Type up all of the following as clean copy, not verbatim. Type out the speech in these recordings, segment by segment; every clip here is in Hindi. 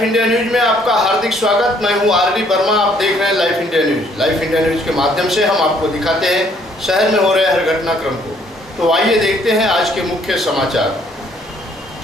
लाइफ इंडिया न्यूज में आपका हार्दिक स्वागत। मैं हूं आरडी वर्मा। आप देख रहे हैं life India news. Life India news के माध्यम से हम आपको दिखाते हैं शहर में हो रहे हर घटनाक्रम को। तो आइए देखते हैं आज के मुख्य समाचार।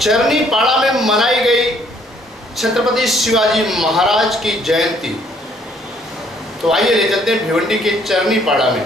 चरनी पाड़ा में मनाई गई छत्रपति शिवाजी महाराज की जयंती। तो आइए ले चलते हैं भिवंडी के चरनी पाड़ा में।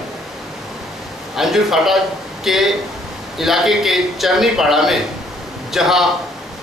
अंजुर फाटा के इलाके के चरनी पाड़ा में जहां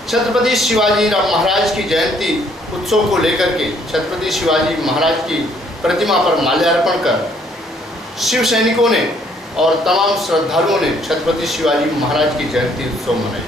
छत्रपति शिवाजी महाराज की जयंती उत्सव को लेकर के छत्रपति शिवाजी महाराज की प्रतिमा पर माल्यार्पण कर शिव सैनिकों ने और तमाम श्रद्धालुओं ने छत्रपति शिवाजी महाराज की जयंती उत्सव मनाई।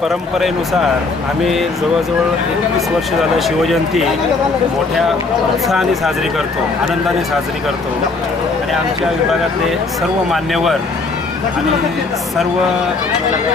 परंपरेनुसार आम्ही जवळजवळ 21 वर्ष झालं शिवजयंती मोठ्या उत्साहाने साजरी करतो, आनंदाने साजरी करतो आणि आमच्या विभागातले सर्व मान्यवर आणि सर्व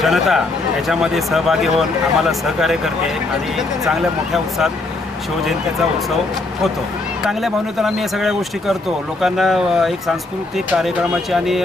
जनता याच्यामध्ये सहभागी होऊन आम्हाला सहकार्य करते आणि चांगल्या मोठ्या उत्साहात शिवजयंतीचा उत्सव होतो। चांगल्या भावनेतून आम्ही या सगळ्या गोष्टी करतो। लोकांना एक सांस्कृतिक कार्यक्रमाची आणि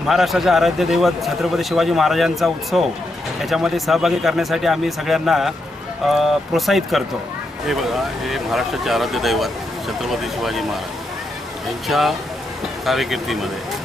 महाराष्ट्राचे आराध्य दैवत छत्रपती शिवाजी महाराजांचा उत्सव याच्यामध्ये सहभागी करण्यासाठी आम्ही सगळ्यांना प्रोत्साहित करतो। हे बघा, हे महाराष्ट्राचे आराध्य दैवत छत्रपती शिवाजी महाराज यांच्या कारकिर्दीमध्ये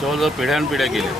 जवळजवळ पिढ्यानपिढ्या गेल्या।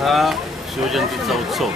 हा शिवजयंतीचा उत्सव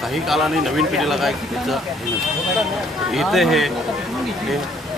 काही कालाने नवीन पिढीला काय त्याचं हे नसतं। इथे हे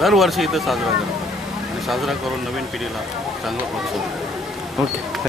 दरवर्षी इथे साजरा करतात आणि साजरा करून नवीन पिढीला चांगला प्रोत्साहन। ओके।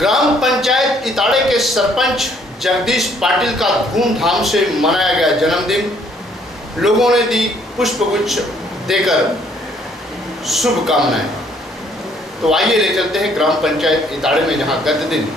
ग्राम पंचायत इताड़े के सरपंच जगदीश पाटिल का धूमधाम से मनाया गया जन्मदिन। लोगों ने दी पुष्पगुच्छ देकर शुभकामनाएं। तो आइए ले चलते हैं ग्राम पंचायत इताड़े में जहां गत दिन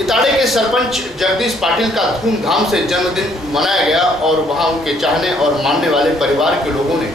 इताड़े के सरपंच जगदीश पाटिल का धूमधाम से जन्मदिन मनाया गया और वहां उनके चाहने और मानने वाले परिवार के लोगों ने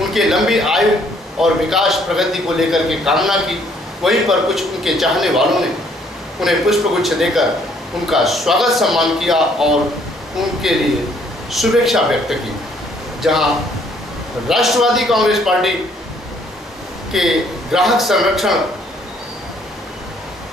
उनके लंबी आयु और विकास प्रगति को लेकर के कामना की। वहीं पर कुछ उनके चाहने वालों ने उन्हें पुष्पगुच्छ देकर उनका स्वागत सम्मान किया और उनके लिए शुभेच्छा व्यक्त की। जहां राष्ट्रवादी कांग्रेस पार्टी के ग्राहक संरक्षण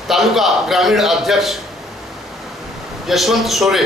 तालुका ग्रामीण अध्यक्ष यशवंत सोरे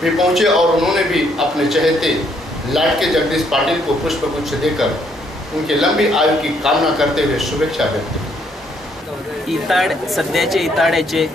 भी पहुंचे और उन्होंने भी अपने चहेते लाडके जगदीश पाटिल को पुष्पगुच्छ देकर उनके लंबी आयु की कामना करते हुए शुभेच्छा व्यक्त की। इताड सध्याचे इताड्याचे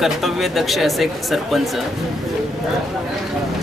कर्तव्यदक्ष असे सरपंच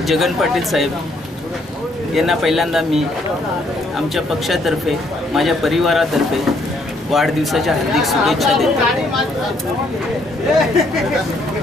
जगन पाटील साहेब यांना पहिल्यांदा मी आमच्या पक्षातर्फे माझ्या परिवारातर्फे वाढदिवसाच्या हार्दिक शुभेच्छा देतो।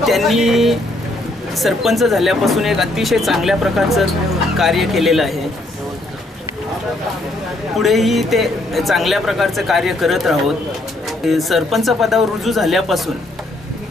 त्यांनी सरपंच झाल्यापासून एक अतिशय चांगल्या प्रकारचं कार्य केलेलं आहे। पुढेही ते चांगल्या प्रकारचं कार्य करत राहोत। सरपंच पदावर रुजू झाल्यापासून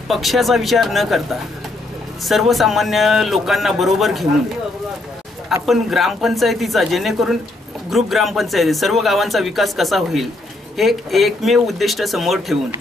पक्षाचा विचार न करता सर्वसामान्य लोकांना बरोबर घेऊन आपण ग्रामपंचायतीचा जेणेकरून ग्रुप ग्रामपंचायती सर्व गावांचा विकास कसा होईल हे एकमेव उद्दिष्ट समोर ठेवून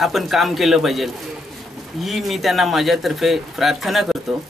आपण काम केलं पाहिजे ही मी त्यांना माझ्यातर्फे प्रार्थना करतो।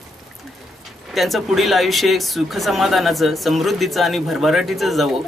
त्यांचं पुढील आयुष्य सुखसमाधानाचं, समृद्धीचं आणि भरभराटीचं जावो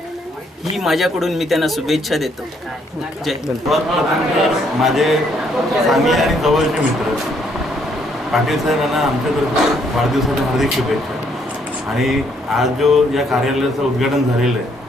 ही माझ्याकडून मी त्यांना शुभेच्छा देतो। जय हिंद। माझे चांगले आणि जवळचे मित्र पाटील साहेबांना आमच्यातर्फे वाढदिवसाच्या हार्दिक शुभेच्छा। आणि आज जो या कार्यालयाचं उद्घाटन झालेलं आहे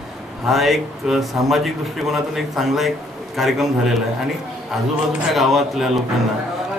हा एक सामाजिक दृष्टिकोनातून एक चांगला एक कार्यक्रम झालेला आहे आणि आजूबाजूच्या गावातल्या लोकांना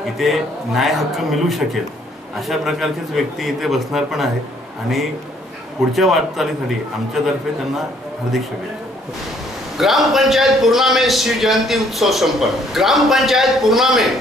इथे न्याय हक्क मिळू शकेल अशा प्रकारचीच व्यक्ती इथे बसणार पण आहे आणि पुढच्या वाटचालीसाठी आमच्यातर्फे त्यांना हार्दिक शुभेच्छा। ग्राम पंचायत पूर्णा में शिव जयंती उत्सव संपन्न। ग्राम पंचायत पूर्णा में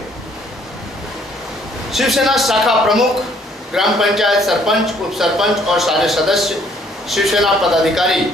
शिवसेना शाखा प्रमुख, ग्राम पंचायत सरपंच, उप सरपंच और सारे सदस्य, शिवसेना पदाधिकारी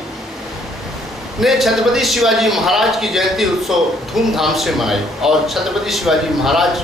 ने छत्रपति शिवाजी महाराज की जयंती उत्सव धूमधाम से मनाई और छत्रपति शिवाजी महाराज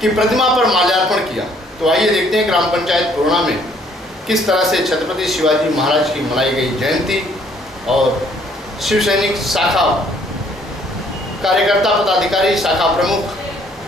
की प्रतिमा पर माल्यार्पण किया। तो आइए देखते हैं ग्राम पंचायत पूर्णा में किस तरह से छत्रपति शिवाजी महाराज की मनाई गई जयंती और शिव सैनिक शाखा कार्यकर्ता पदाधिकारी, शाखा प्रमुख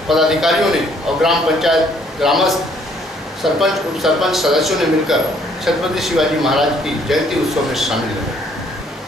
पदाधिकारियों ने और ग्राम पंचायत ग्रामस्थ, सरपंच, उप सरपंच सदस्यों ने मिलकर छत्रपति शिवाजी महाराज की जयंती उत्सव में शामिल हुए।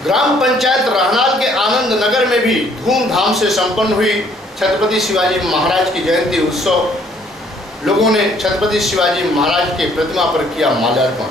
ग्राम पंचायत रहनाल के आनंद नगर में भी धूमधाम से संपन्न हुई छत्रपति शिवाजी महाराज की जयंती उत्सव लोगों ने छत्रपति शिवाजी महाराज के प्रतिमा पर किया माल्यार्पण।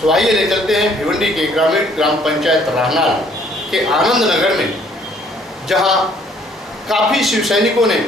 तो आइए ले चलते हैं भिवंडी के ग्रामीण ग्राम पंचायत राहनाल के आनंद नगर में, जहां काफ़ी शिव सैनिकों ने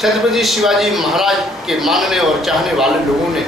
छत्रपति शिवाजी महाराज के मानने और चाहने वाले लोगों ने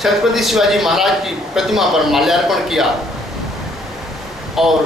छत्रपति शिवाजी महाराज की प्रतिमा पर माल्यार्पण किया और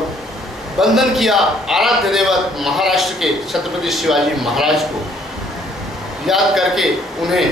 वंदन किया आराध्य देवत महाराष्ट्र के छत्रपति शिवाजी महाराज को याद करके उन्हें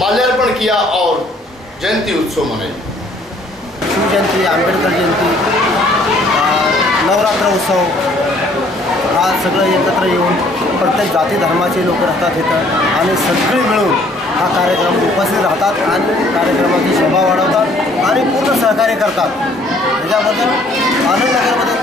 माल्यार्पण किया और जयंती उत्सव मनाई। शिव जयंती, आंबेडकर जयंती, नवरात्र उत्सव हा सगळं एकत्र येऊन प्रत्येक जाती धर्माचे लोक राहतात इथं आणि सगळे मिळून हा कार्यक्रम उपस्थित राहतात आणि कार्यक्रमाची शोभा वाढवतात आणि पूर्ण सहकार्य करतात। त्याच्याबद्दल आनंदनगरमध्ये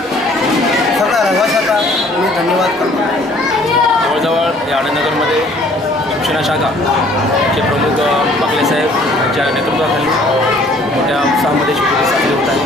सगळ्या रहिवाशांचा मी धन्यवाद करतो। जवळजवळ या आनंदनगरमध्ये शिक्षण शाखा चे प्रमुख पाकले साहेब यांच्या नेतृत्वाखाली मोठ्या उत्साहामध्ये शिवजयंती साजरी होत आहे।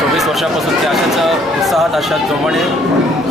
26 वर्षापासून ते अशाच उत्साहात अशा जोमाने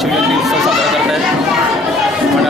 शिवजयंती उत्सव साजरा करत आहेत। पण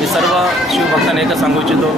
मी सर्व शिवभक्तांना एकच सांगू इच्छितो,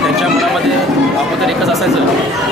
त्यांच्या मनामध्ये अगोदर एकच असायचं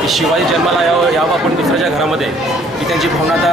की शिवाजी जन्माला यावं आपण दुसऱ्याच्या घरामध्ये, की त्यांची भावना आता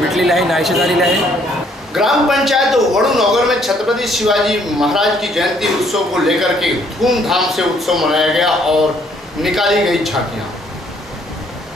मिटलेली आहे, नाहीशी झालेली आहे। ग्राम पंचायत वड़ूनगर में छत्रपति शिवाजी महाराज की जयंती उत्सव को लेकर के धूमधाम से उत्सव मनाया गया और निकाली गई झांकियां।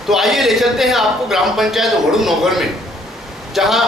तो आइए ले चलते हैं आपको ग्राम पंचायत वड़ूनगर में, जहां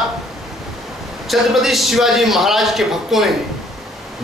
छत्रपति शिवाजी महाराज के भक्तों ने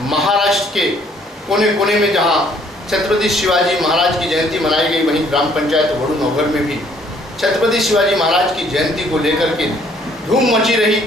महाराष्ट्र के कोने कोने में जहां छत्रपति शिवाजी महाराज की जयंती मनाई गई, वहीं ग्राम पंचायत वड़ूनगर में भी छत्रपति शिवाजी महाराज की जयंती को लेकर के धूम मची रही,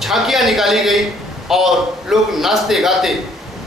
झांकियां निकाली गई और लोग नाचते गाते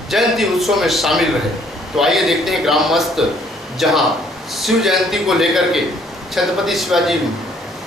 जयंती उत्सव में शामिल रहे। तो आइए देखते हैं ग्राम मस्त, जहां शिव जयंती को लेकर के छत्रपति शिवाजी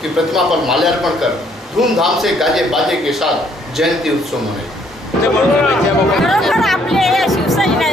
की प्रतिमा पर माल्यार्पण कर धूमधाम से गाजे बाजे के साथ जयंती उत्सव मनाई। खरोखर आपले या शिवसेनेने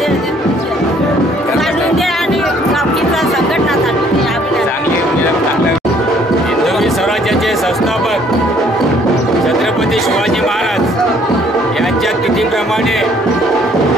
जाणून द्या आणि कापणीचा संघटनासाठी हिंदवी स्वराज्याचे संस्थापक छत्रपती शिवाजी महाराज यांच्या तिथीप्रमाणे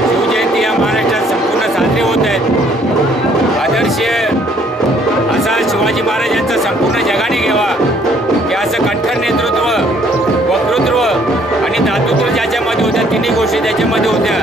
शिवजयंती या महाराष्ट्रात संपूर्ण साजरी होत आहेत। आदर्श असा शिवाजी महाराज यांचा संपूर्ण जगाने घ्यावा, की असं कठोर नेतृत्व, वक्तृत्व आणि दातृत्व ज्याच्यामध्ये होत्या, तिन्ही गोष्टी त्याच्यामध्ये होत्या।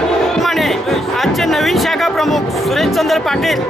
आजचे नवीन शाखा प्रमुख सुरेशचंद्र पाटील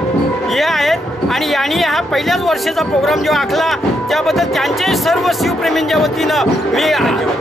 हे आहेत आणि यांनी हा पहिल्याच वर्षाचा प्रोग्राम जो आखला त्याबद्दल त्यांचे सर्व शिवप्रेमींच्या वतीनं, मी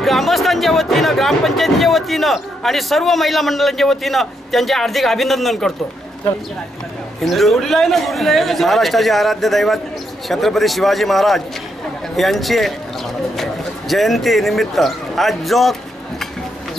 ग्रामस्थांच्या वतीनं, ग्रामपंचायतीच्या वतीनं आणि सर्व महिला मंडळांच्या वतीनं त्यांचे हार्दिक अभिनंदन करतो। महाराष्ट्राचे आराध्य दैवत छत्रपती शिवाजी महाराज यांची जयंती निमित्त आज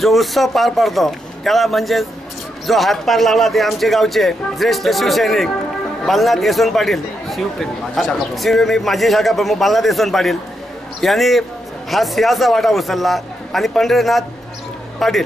जो उत्सव पार पडतो त्याला म्हणजे जो हातभार लावला ते आमचे गावचे ज्येष्ठ शिवसैनिक बालनाथ यशवंत पाटील, शिवप्रेमी माजी शाखा प्रमुख बालनाथ यशवंत पाटील यांनी हा सिंहाचा वाटा उचलला आणि पंढरीनाथ पाटील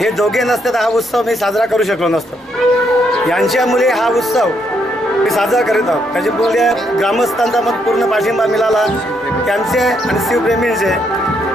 हे दोघे नसते तर हा उत्सव मी साजरा करू शकलो नसतो। यांच्यामुळे हा उत्सव मी साजरा करीत आहोत। त्याच्यामुळे ग्रामस्थांचा मग पूर्ण पाठिंबा मिळाला, त्यांचे आणि शिवप्रेमींचे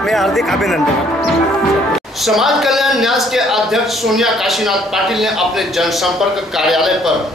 मी हार्दिक अभिनंदन। समाज कल्याण न्यास के अध्यक्ष सोनिया काशीनाथ पाटिल ने अपने जनसंपर्क कार्यालय पर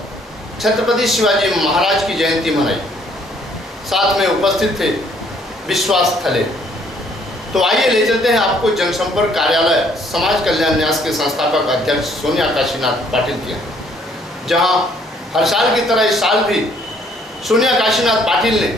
छत्रपति शिवाजी महाराज की जयंती मनाई। साथ में उपस्थित थे विश्वास थले। तो आइए ले चलते हैं आपको जनसंपर्क कार्यालय समाज कल्याण न्यास के संस्थापक अध्यक्ष सोनिया काशीनाथ पाटिल के, जहां हर साल की तरह इस साल भी सोनिया काशीनाथ पाटिल ने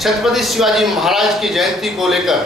छत्रपति शिवाजी महाराज की जयंती को लेकर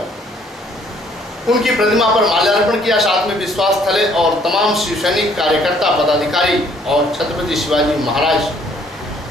उनकी प्रतिमा पर माल्यार्पण किया। साथ में विश्वास थले और तमाम शिवसैनिक कार्यकर्ता, पदाधिकारी और छत्रपति शिवाजी महाराज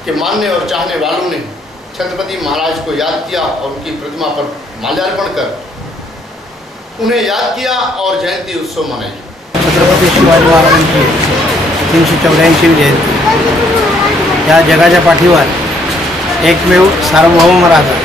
के मानने और चाहने वालों ने छत्रपति महाराज को याद किया और उनकी प्रतिमा पर माल्यार्पण कर उन्हें याद किया और जयंती उत्सव मनाई। छत्रपती शिवाजी महाराजांची 384वी जयंती या जगाच्या पाठीवर एकमेव सार्वभौम राजा,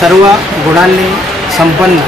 सर्व गुणांनी संपन्न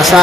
असा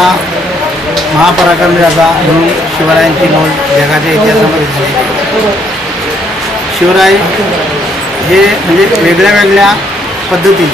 महापराक्रमी राजा म्हणून शिवरायांची नोंद जगाच्या इतिहासामध्ये झाली। शिवराय हे म्हणजे वेगळ्या वेगळ्या पद्धतीने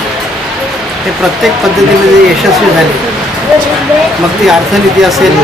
ते प्रत्येक पद्धतीमध्ये यशस्वी झाले, मग ती अर्थनीती असेल,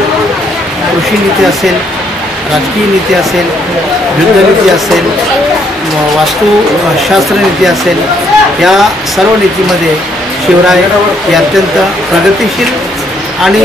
कृषी नीती असेल, राजकीय नीती असेल, युद्धनीती असेल, वास्तुशास्त्र नीती असेल, या सर्व नीतीमध्ये शिवराय हे अत्यंत प्रगतिशील आणि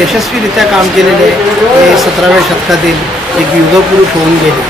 यशस्वीरित्या काम केलेले हे 17व्या शतकातील एक युगपुरुष होऊन गेले.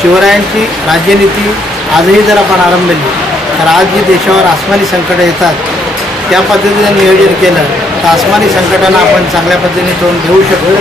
शिवरायांची राज्यनीती आजही जर आपण आरंभली तर आज जी देशावर आसमानी संकटं येतात त्या पद्धतीने नियोजन केलं तर आसमानी संकटांना आपण चांगल्या पद्धतीने तोंड देऊ शकतो.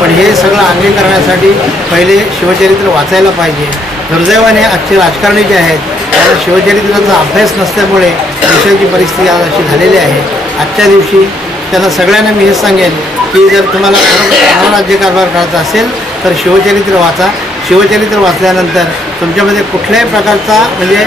पण हे सगळं अंगीकारण्यासाठी पहिले शिवचरित्र वाचायला पाहिजे. दुर्दैवाने आजचे राजकारणी जे आहेत त्यांना शिवचरित्राचा अभ्यास नसल्यामुळे देशाची परिस्थिती आज अशी झालेली आहे. आजच्या दिवशी त्यांना सगळ्यांना मी हे सांगेन की जर तुम्हाला खरोखर राज्यकारभार करायचा असेल तर शिवचरित्र वाचा. शिवचरित्र वाचल्यानंतर तुमच्यामध्ये कुठल्याही प्रकारचा म्हणजे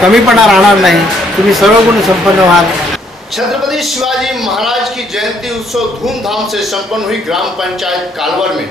कमीपणा राहणार नाही. तुम्ही सर्व गुण संपन्न व्हाल. छत्रपति शिवाजी महाराज की जयंती उत्सव धूमधाम से संपन्न हुई ग्राम पंचायत कालवर में।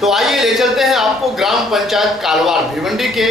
तो आइए ले चलते हैं आपको ग्राम पंचायत कालवार, भिवंडी के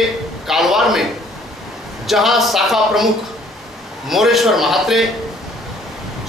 कालवार में, जहां शाखा प्रमुख मोरेश्वर महात्रे,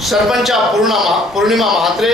सरपंचा पूर्णिमा महात्रे,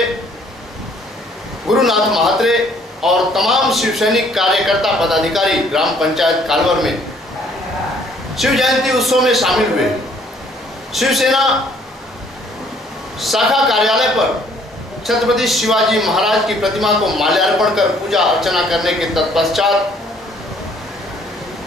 गुरुनाथ महात्रे और तमाम शिवसैनिक कार्यकर्ता पदाधिकारी ग्राम पंचायत कालवर में शिव जयंती उत्सव में शामिल हुए। शिवसेना शाखा कार्यालय पर छत्रपति शिवाजी महाराज की प्रतिमा को माल्यार्पण कर पूजा अर्चना करने के तत्पश्चात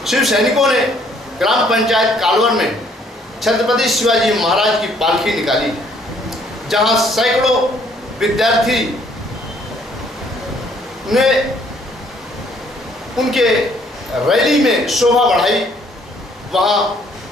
शिव सैनिकों ने ग्राम पंचायत कालवर में छत्रपति शिवाजी महाराज की पालकी निकाली, जहां सैकड़ों विद्यार्थी ने उनके रैली में शोभा बढ़ाई। वहां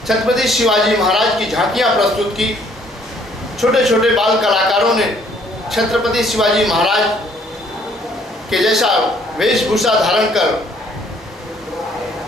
छत्रपति शिवाजी महाराज की झांकियां प्रस्तुत की। छोटे छोटे बाल कलाकारों ने छत्रपति शिवाजी महाराज के जैसा वेशभूषा धारण कर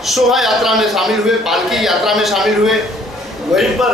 शोभा यात्रा में शामिल हुए, पालकी यात्रा में शामिल हुए। वहीं पर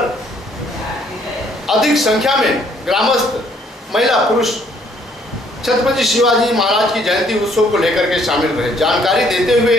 अधिक संख्या में ग्रामस्थ, महिला, पुरुष छत्रपति शिवाजी महाराज की जयंती उत्सव को लेकर के शामिल रहे। जानकारी देते हुए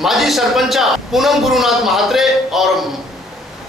माजी सरपंचा पूनम गुरुनाथ महात्रे और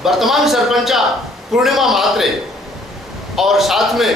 वर्तमान सरपंचा पूर्णिमा महात्रे और साथ में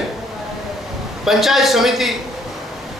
पंचायत समिति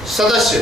सदस्य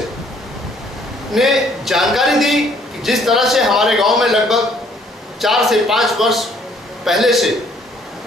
ने जानकारी दी कि जिस तरह से हमारे गांव में लगभग 4 से 5 वर्ष पहले से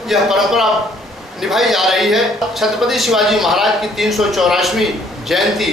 यह परंपरा निभाई जा रही है। छत्रपति शिवाजी महाराज की 384वीं जयंती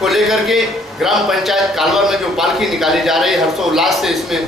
को लेकर के ग्राम पंचायत कालवर में जो पालकी निकाली जा रही है, हर्षोल्लास से इसमें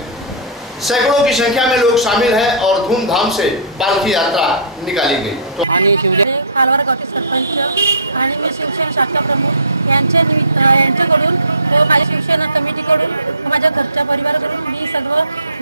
सैकड़ों की संख्या में लोग शामिल हैं और धूमधाम से पालकी यात्रा निकाली गई। तो कालवार गावचे सरपंच आणि मी शिवसेना शाखा प्रमुख यांच्याकडून व माझ्या शिवसेना कमिटीकडून माझ्या घरच्या परिवाराकडून मी सर्व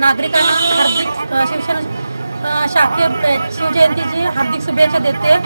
नागरिकांना हार्दिक शिवसेना शाखेय शिवजयंतीची हार्दिक शुभेच्छा देते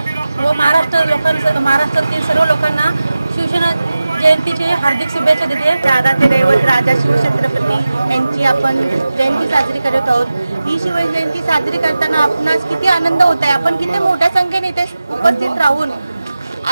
व महाराष्ट्रातील सर्व लोकांना शिवसेना जयंतीची हार्दिक शुभेच्छा देते। आराध्य दैवत राजा शिवछत्रपती यांची आपण जयंती साजरी करत आहोत। ही शिवजयंती साजरी करताना आपणास किती आनंद होत आहे, आपण किती मोठ्या संख्येने इथे उपस्थित राहून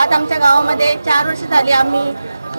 आज आमच्या गावामध्ये 4 वर्ष झाली आम्ही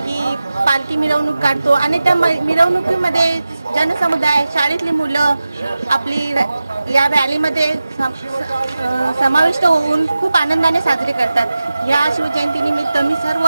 ही पालखी मिरवणूक काढतो आणि त्या मिरवणुकीमध्ये जनसमुदाय, शाळेतली मुलं आपली या रॅलीमध्ये समाविष्ट होऊन खूप आनंदाने साजरी करतात। या शिवजयंतीनिमित्त मी सर्व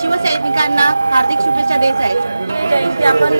शिवसैनिकांना हार्दिक शुभेच्छा देत आहे। जयंती आपण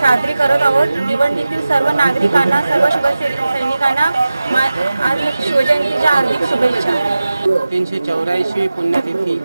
साजरी करत आहोत। भिवंडीतील सर्व नागरिकांना, सर्व शिवसैनिकांना आज शिवजयंतीच्या हार्दिक शुभेच्छा। 384वी पुण्यतिथी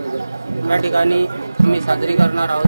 या ठिकाणी आम्ही साजरी करणार आहोत।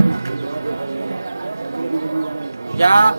ज्या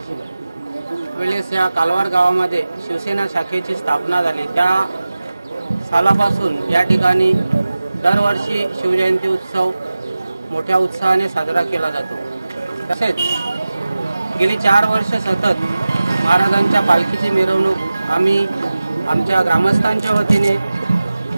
वेळेस या कालवार गावामध्ये शिवसेना शाखेची स्थापना झाली त्या सालापासून या ठिकाणी दरवर्षी शिवजयंती उत्सव मोठ्या उत्साहाने साजरा केला जातो। तसेच गेली 4 वर्ष सतत महाराजांच्या पालखीची मिरवणूक आम्ही आमच्या ग्रामस्थांच्या वतीने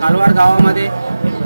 कालवार गावामध्ये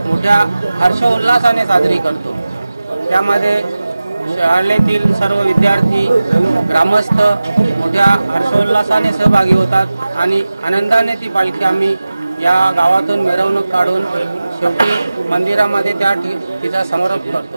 मोठ्या हर्षोल्लासाने साजरी करतो। त्यामध्ये शाळेतील सर्व विद्यार्थी, ग्रामस्थ मोठ्या हर्षोल्लासाने सहभागी होतात आणि आनंदाने ती पालखी आम्ही या गावातून मिरवणूक काढून शेवटी मंदिरामध्ये तिचा समारोप करतो।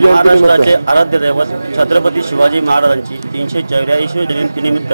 महाराष्ट्राचे आराध्य दैवत छत्रपती शिवाजी महाराजांची 384वी जयंतीनिमित्त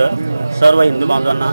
सर्व हिंदू बांधवांना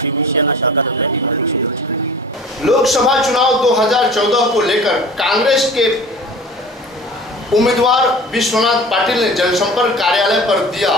शिवसेना शाखातर्फे हार्दिक शुभेच्छा। लोकसभा चुनाव 2014 को लेकर कांग्रेस के उम्मीदवार विश्वनाथ पाटिल ने जनसंपर्क कार्यालय पर दिया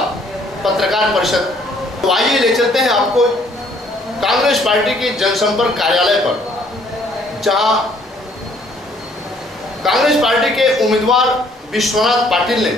पत्रकार परिषद। तो आइए ले चलते हैं आपको कांग्रेस पार्टी के जनसंपर्क कार्यालय पर, जहां कांग्रेस पार्टी के उम्मीदवार विश्वनाथ पाटिल ने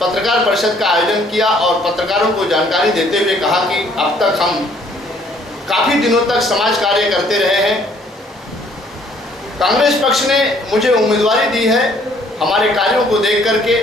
पत्रकार परिषद का आयोजन किया और पत्रकारों को जानकारी देते हुए कहा कि अब तक हम काफी दिनों तक समाज कार्य करते रहे हैं। कांग्रेस पक्ष ने मुझे उम्मीदवारी दी है। हमारे कार्यों को देख करके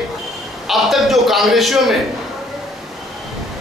अब तक जो कांग्रेसियों में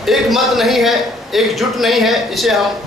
एक मत नहीं है, एकजुट नहीं है, इसे हम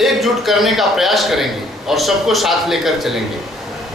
एकजुट करने का प्रयास करेंगे और सबको साथ लेकर चलेंगे।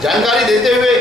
जानकारी देते हुए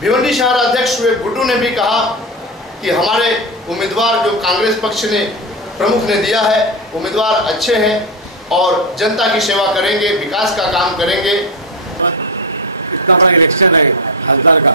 भिवंडी शहर अध्यक्ष विवेक गुड्डू ने भी कहा कि हमारे उम्मीदवार जो कांग्रेस पक्ष ने प्रमुख ने दिया है, उम्मीदवार अच्छे हैं और जनता की सेवा करेंगे, विकास का काम करेंगे। इतना बड़ा इलेक्शन है हज़ार का,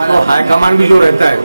तो हाईकमान भी जो रहता है,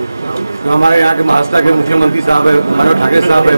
तो हमारे यहाँ के महाराष्ट्र के मुख्यमंत्री साहब है, मनोहर ठाकरे साहब है,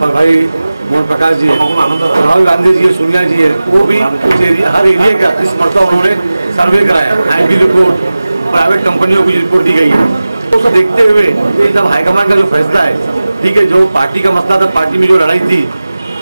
और भाई मोहन प्रकाश जी है, राहुल गांधी जी है, सोनिया जी है, वो भी हर एरिया का इस मरतबा उन्होंने सर्वे कराया, आईबी रिपोर्ट, प्राइवेट कंपनियों की रिपोर्ट दी गई है। तो उसको देखते हुए एकदम हाईकमान का जो फैसला है, ठीक है, जो पार्टी का मसला था, पार्टी में जो लड़ाई थी,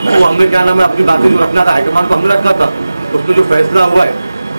तो हमने क्या नाम है अपनी बातें जो रखना था, हाईकमान को हमने रखा था, उसमें जो फैसला हुआ है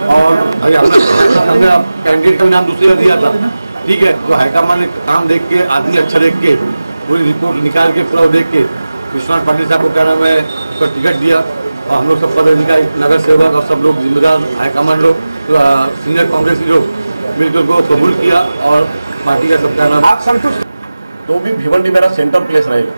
और भाई हमने कैंडिडेट का नाम दूसरे का दिया था, ठीक है, तो हाईकमान ने काम देख के, आदमी अच्छा देख के, पूरी रिपोर्ट निकाल के पूरा देख के विश्वनाथ पाटिल साहब को क्या नाम है उसका टिकट दिया और हम लोग सब पदाधिकारी, नगर सेवक और सब लोग जिम्मेदार हाईकमान लोग, सीनियर कांग्रेस लोग मिलकर को कबूल किया और पार्टी का सब क्या नाम आप संतुष्ट। तो भी भिवंडी मेरा सेंटर प्लेस रहेगा,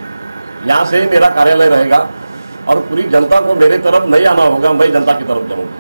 यहाँ से मेरा कार्यालय रहेगा और पूरी जनता को मेरे तरफ नहीं आना होगा, मैं जनता की तरफ जाऊंगा,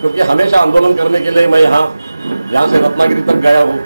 क्योंकि हमेशा आंदोलन करने के लिए मैं यहाँ से रत्नागिरी तक गया हूँ,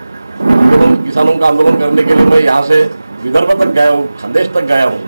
किसानों का आंदोलन करने के लिए मैं यहाँ से विदर्भ तक गया हूँ, खानदेश तक गया हूँ।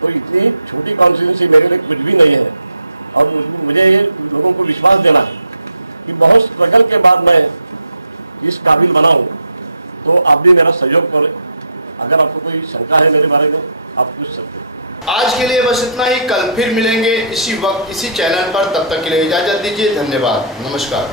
तो इतनी छोटी कॉन्स्टिट्यूंसी मेरे लिए कुछ भी नहीं है और मुझे ये लोगों को विश्वास देना है कि बहुत स्ट्रगल के बाद मैं इस काबिल बना हूँ। तो आप भी मेरा सहयोग करें। अगर आपको कोई शंका है मेरे बारे में आप पूछ सकते हैं। आज के लिए बस इतना ही। कल फिर मिलेंगे इसी वक्त इसी चैनल पर। तब तक के लिए इजाजत दीजिए। धन्यवाद। नमस्कार।